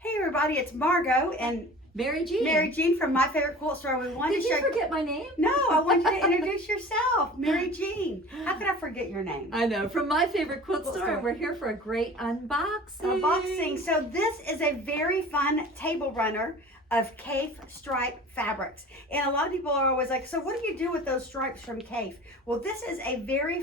Hey everybody, it's Margot and Mary Jean. Mary Jean from My Favorite Quilt Store. We wanted Did to you show forget my name? No, I want you to introduce yourself. Mary Jean. How could I forget your name? I know. From My Favorite Quilt Store, and we're here for a great unboxing. So this is a very fun table runner of Kaffe stripe fabrics. And a lot of people are always like, so what do you do with those stripes from Kaffe? Well, this is a very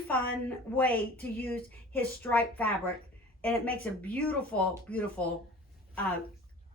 fun way to use his stripe fabric, and it makes a beautiful, beautiful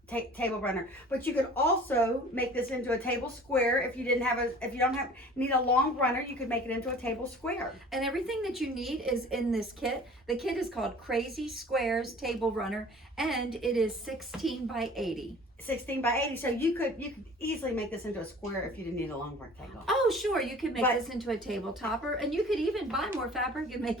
table runner. But you could also make this into a table square if you don't need a long runner. You could make it into a table square. And everything that you need is in this kit. The kit is called Crazy Squares Table Runner, and it is 16 by 80. 16 by 80, so you could easily make this into a square if you didn't need a long rectangle. Oh, sure, you could make this into a table topper, and you could even buy more fabric and make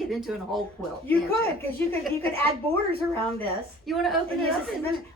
it into a whole quilt. You could, because you could add borders around this. You want to open it up?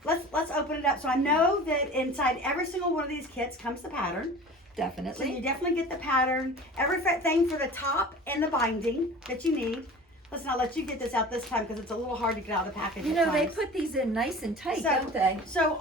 Let's open it up. So I know that inside every single one of these kits comes the pattern. Definitely. So you definitely get the pattern, everything for the top and the binding that you need. Listen, I'll let you get this out this time because it's a little hard to get out of the package. You know, they put these in nice and tight, don't they? So,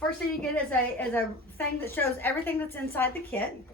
first thing you get is a thing that shows everything that's inside the kit.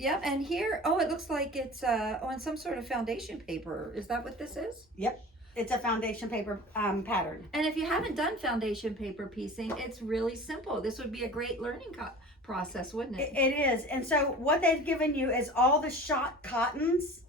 Yep, and here, oh, it looks like it's on some sort of foundation paper. Is that what this is? Yep, it's a foundation paper pattern. And if you haven't done foundation paper piecing, it's really simple. This would be a great learning process, wouldn't it? It is, and so what they've given you is all the shot cottons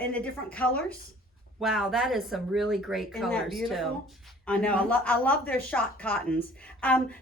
in the different colors. Wow, that is some really great colors. Isn't that beautiful? Too. I know. I love their shot cottons.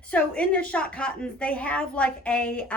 So in their shot cottons, they have like a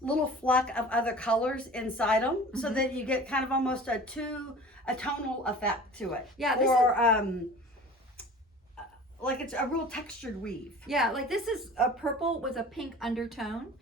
little fleck of other colors inside them, so that you get kind of almost a tonal effect to it. Yeah. Like it's a real textured weave. Yeah, like this is a purple with a pink undertone,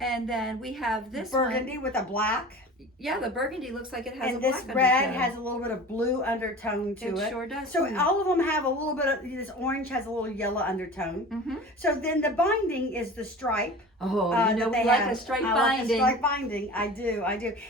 and then we have this burgundy with a black. Yeah, the burgundy looks like it has and a black this red undertone. has a little bit of blue undertone to it. It sure does. So all of them have a little bit of, this orange has a little yellow undertone. So then the binding is the stripe. Oh, you know, we like a stripe binding. I like the stripe binding. I do.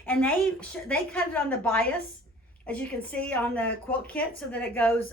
And they cut it on the bias, as you can see on the quilt kit, so that it goes,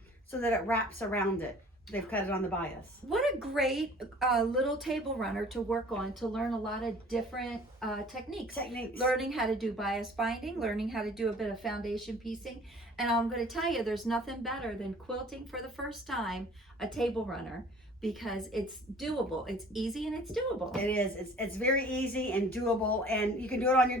so that it wraps around it. They've cut it on the bias. What a great little table runner to work on, to learn a lot of different techniques. Learning how to do bias binding, learning how to do a bit of foundation piecing. And I'm going to tell you, there's nothing better than quilting for the first time a table runner, because it's doable. It's easy and it's doable. It is. It's very easy and doable, and you can do it on your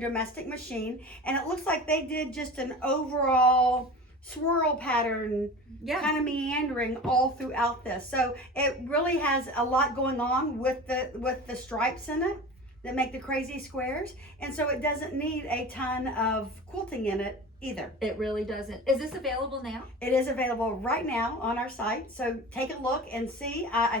domestic machine. And it looks like they did just an overall swirl pattern, kind of meandering all throughout this. So it really has a lot going on with the stripes in it that make the crazy squares, and so it doesn't need a ton of quilting in it either. It really doesn't. Is this available now? It is available right now on our site, so take a look and see. I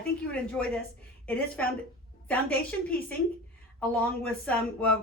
think you would enjoy this. It is foundation piecing along with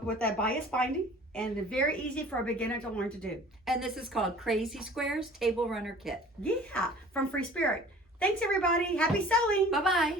with that bias binding, and very easy for a beginner to learn to do. And this is called Crazy Squares Table Runner Kit. Yeah, from Free Spirit. Thanks everybody. Happy sewing. Bye-bye.